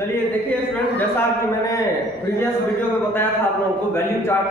चलिए देखिए स्टूडेंट, जैसा कि मैंने प्रीवियस वीडियो में बताया था आप लोगों को वैल्यू चार्ट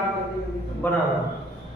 बनाना,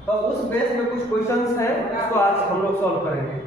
तो उस बेस में कुछ क्वेश्चंस हैं, इसको आज हम लोग सॉल्व करेंगे।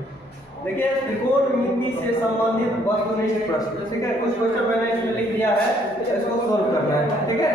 देखिए त्रिकोणमिति से संबंधित वस्तुनिष्ठ प्रश्न, ठीक है। कुछ क्वेश्चन मैंने इसमें लिख दिया है, इसको सॉल्व करना है, ठीक है।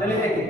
चलिए देखिए,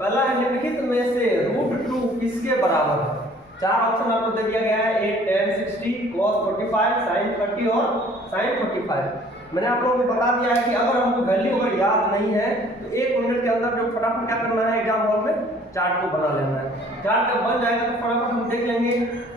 पहला है निम्नलिखित में से √2 किसके बराबर है। चार ऑप्शन आपको दे दिया गया है, 8, 10, 60, cos 45, sin 30 और sin 45। मैंने आप लोगों को बता दिया है कि अगर हमको वैल्यू अगर याद नहीं है तो 1 मिनट के अंदर जो फटाफट क्या करना है, एग्जाम हॉल में चार्ट को बना लेना है। चार्ट जब बन जाएगा तो फटाफट हम देख लेंगे।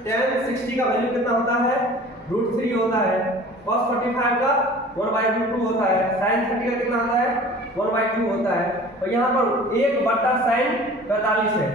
10, 60 का वैल्यू कितना होता है, √3 होता है। cos 45 का 1/√2 होता है। sin 30 का कितना होता है, 1/2 होता है। और यहाँ पर 1/sin 45 है।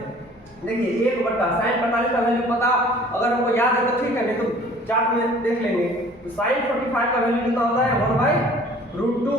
देखिए 1/sin 45 का वैल्यू पता अगर हमको याद है तो ठीक है, नहीं तो चार्ट में देख लेंगे। तो sin 45 का वैल्यू कितना होता है, 1/√2।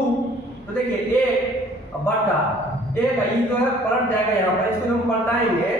तो देखिए 1/1 का ये जो है पलट जाएगा, यहाँ पर इसको हम पलटाएंगे,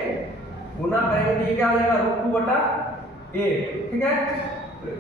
गुना करेंगे तो ये क्या हो जाएगा, √2/1, ठीक है।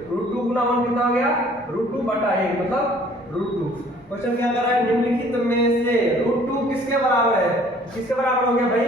√2 गुना 1 कितना हो गया, √2/1 मतलब √2। क्वेश्चन क्या कर रहा है, निम्नलिखित में से √2 किसके बराबर है। किसके बराबर हो गया भाई,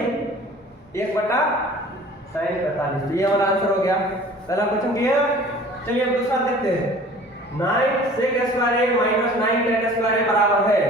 1/sin 45। तो ये हमारा आंसर हो गया। पहला क्वेश्चन क्लियर। चलिए अब दूसरा देखते हैं। 9 sec square a minus 9 tan square a बराबर है।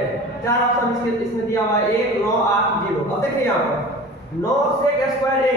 चार ऑप्शन इसमें दिया हुआ है, 1, 9, 8, 0। अब देखिए यहाँ पर 9 sec स्क्वायर a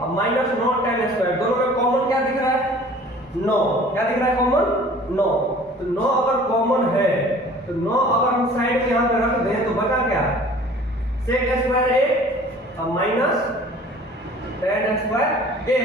और माइनस 9 tan स्क्वायर, दोनों में कॉमन क्या दिख रहा है, 9। क्या दिख रहा है, कॉमन 9। तो 9 अगर कॉमन है तो 9 अगर हम साइड में यहाँ पे रख दें तो बचा क्या, sec स्क्वायर a और माइनस tan स्क्वायर a।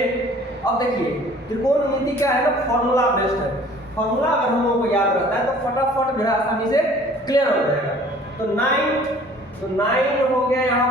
अब देखिए त्रिकोणमिति क्या है ना, फॉर्मूला बेस्ड है। फॉर्मूला अगर हम लोगों को याद रहता है तो फटाफट जो है आसानी से क्लियर हो जाएगा। तो 9 हो गया यहाँ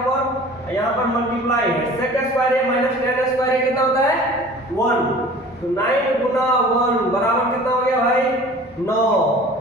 पर मल्टीप्लाई है, sec square a minus tan square a कितना होता है, 1। तो 9 गुना 1 बराबर कितना हो गया भाई, 9।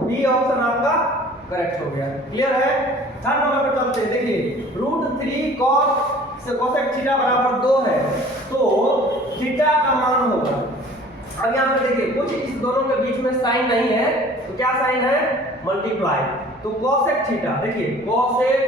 बी ऑप्शन आपका करेक्ट हो गया। क्लियर है। थर्ड नंबर पर चलते हैं। देखिए √3 cos cosec थीटा बराबर 2 है, तो थीटा का मान होगा। अब यहाँ पे देखिए कुछ इस दोनों के बीच में साइन नहीं है, तो क्या साइन है, मल्टीप्लाई। तो cosec थीटा, देखिए cosec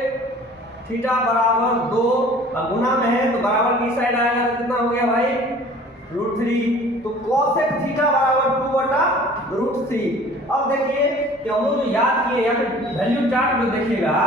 थीटा बराबर 2 और गुना में है तो बराबर की साइड आएगा तो कितना हो गया भाई, √3। तो cosec थीटा बराबर 2/√3। अब देखिए कि हम लोग जो याद किए यहाँ पे वैल्यू चार्ट जो देखिएगा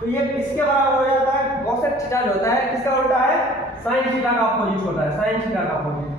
तो ये किसके बराबर हो जाता है, cosec थीटा जो होता है किसका उल्टा है, sin थीटा का अपोजिट होता है, sin थीटा का अपोजिट।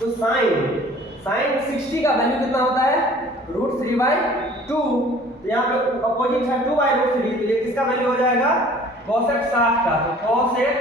तो sin 60 का वैल्यू कितना होता है, √3/2। तो यहाँ पे अपोजिट है 2/√3, तो ये किसका वैल्यू हो जाएगा, cosec 60 का। तो cosec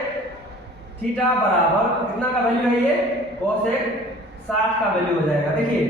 थीटा बराबर कितना का वैल्यू है, ये cosec 60 का वैल्यू हो जाएगा। देखिए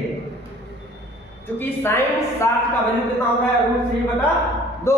क्योंकि sin 60 का वैल्यू कितना होता है, √3/2। तो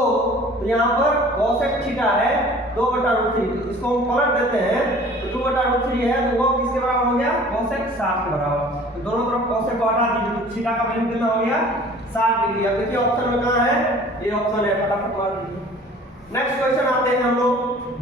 यहाँ पर cosec थीटा है 2/√3, इसको हम पलट देते हैं तो 2/√3 है, तो वो किसके बराबर हो गया, cosec 60 के बराबर। तो दोनों तरफ cosec को हटा दीजिए तो थीटा का वैल्यू कितना हो गया, 60 डिग्री। अब देखिए ऑप्शन में कहाँ है, ये ऑप्शन है, फटाफट मार दीजिए। नेक्स्ट क्वेश्चन आते हैं हम लोग।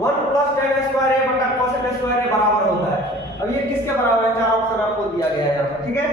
1 + tan स्क्वायर a बटा cosec स्क्वायर a बराबर होता है। अब ये किसके बराबर है, चार ऑप्शन आपको दिया गया है यहाँ पर, ठीक है।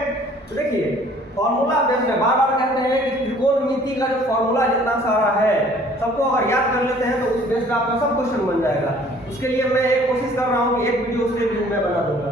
तो देखिए फॉर्मूला बेस्ड है, बार बार कहते हैं कि त्रिकोणमिति का जो फॉर्मूला जितना सारा है सबको अगर याद कर लेते हैं तो उस बेस पे आपका सब क्वेश्चन बन जाएगा। उसके लिए मैं एक कोशिश कर रहा हूँ कि एक वीडियो उसके लिए मैं बना दूंगा।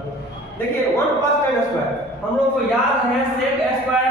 देखिए 1 + tan स्क्वायर हम लोग को याद है, sec square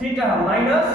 theta minus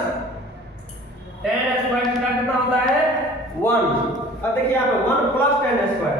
tan square theta कितना होता है, 1। अब देखिए यहाँ पे 1 + tan स्क्वायर,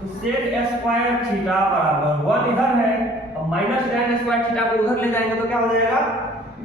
तो sec स्क्वायर थीटा बराबर 1 इधर है और माइनस tan स्क्वायर थीटा को उधर ले जाएंगे तो क्या हो जाएगा,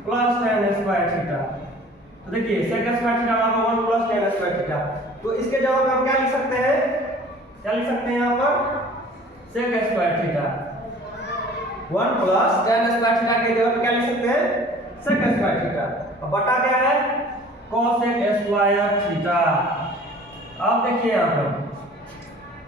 प्लस tan स्क्वायर थीटा। तो देखिए sec स्क्वायर थीटा बराबर 1 + tan स्क्वायर थीटा। तो इसके जवाब में हम क्या लिख सकते हैं, क्या लिख सकते हैं यहाँ पर, sec square theta 1 + tan square theta के जगह पे क्या लिख सकते हैं, sec स्क्वायर थीटा। अब बटा क्या है, cosec स्क्वायर थीटा। अब देखिए यहाँ पर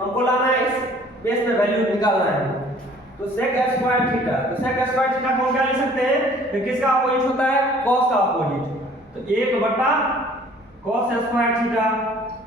हमको लाना है, इस बेस में वैल्यू निकालना है। तो sec स्क्वायर थीटा, तो sec स्क्वायर थीटा को क्या लिख सकते हैं, तो किसका अपोजिट होता है, cos का अपोजिट। तो 1/cos स्क्वायर थीटा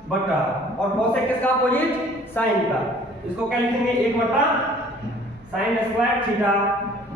बटा, और cosec किसका अपोजिट, sin का। इसको क्या लिखेंगे, 1/sin स्क्वायर थीटा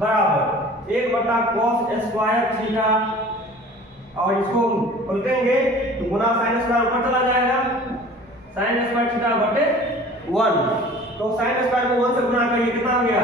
बराबर 1/cos स्क्वायर थीटा। और इसको उल्टेंगे तो गुना sin स्क्वायर ऊपर चला जाएगा, sin स्क्वायर थीटा बटे 1। तो sin स्क्वायर को 1 से गुना करिए, कितना हो गया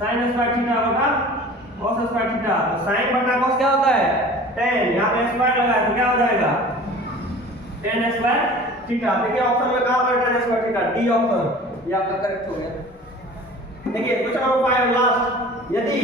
sin स्क्वायर थीटा बटा cos स्क्वायर थीटा। तो sin बटा cos क्या होता है 10, यहाँ पे स्क्वायर लगा है तो क्या हो जाएगा tan स्क्वायर थीटा। देखिए ऑप्शन में कहां पर tan square theta, D option, ये आपका करेक्ट हो गया। देखिए क्वेश्चन नंबर 5 लास्ट, यदि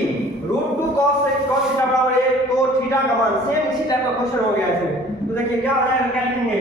√2 cos थीटा बराबर 1 तो थीटा का मान, सेम इसी टाइप का क्वेश्चन हो गया इसमें। तो देखिए क्या हो जाएगा, क्या लिखेंगे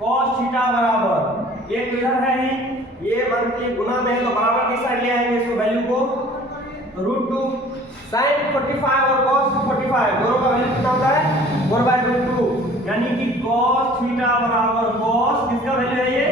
cos थीटा बराबर, एक तो इधर है ही, ये मान के गुना में है तो बराबर की साइड ले आएंगे इसको वैल्यू को, √2 sin 45 और cos 45 दोनों का वैल्यू कितना होता है 1/√2, यानी कि cos थीटा बराबर cos किसका वैल्यू है ये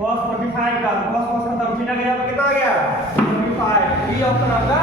cos 45 का, cos खत्म, थीटा गया तो कितना आ गया 45। ये ऑप्शन आपका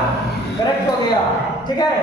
करेक्ट हो गया। ठीक है,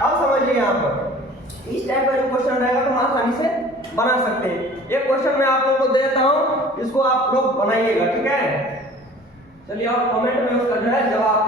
अब समझिए यहाँ पर इस टाइप का जो क्वेश्चन रहेगा तो हम आसानी से बना सकते हैं। एक क्वेश्चन मैं आप लोगों को दे देता हूँ, इसको आप लोग बनाइएगा। ठीक है, चलिए और कमेंट में उसका जो है जवाब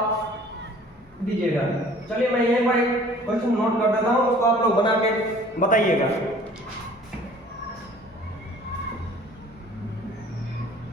दीजिएगा। चलिए मैं यहीं पर एक क्वेश्चन नोट कर देता हूँ, उसको आप लोग बना के बताइएगा।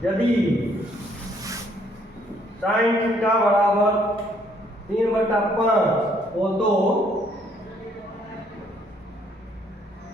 यदि sin थीटा बराबर 3/5 हो तो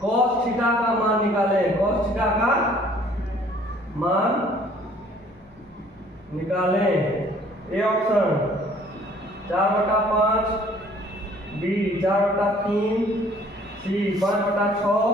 cos थीटा का मान निकालें, cos थीटा का मान निकालें। ए ऑप्शन 4/5, बी 4/3, सी 5/6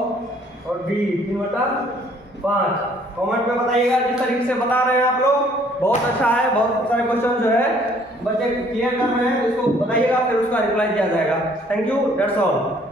और डी 3/5। कमेंट में बताइएगा जिस तरीके से बता रहे हैं आप लोग, बहुत अच्छा है। बहुत सारे क्वेश्चन जो है बच्चे क्लियर कर रहे हैं, इसको बताइएगा, फिर उसका रिप्लाई दिया जाएगा। Thank you, that's all.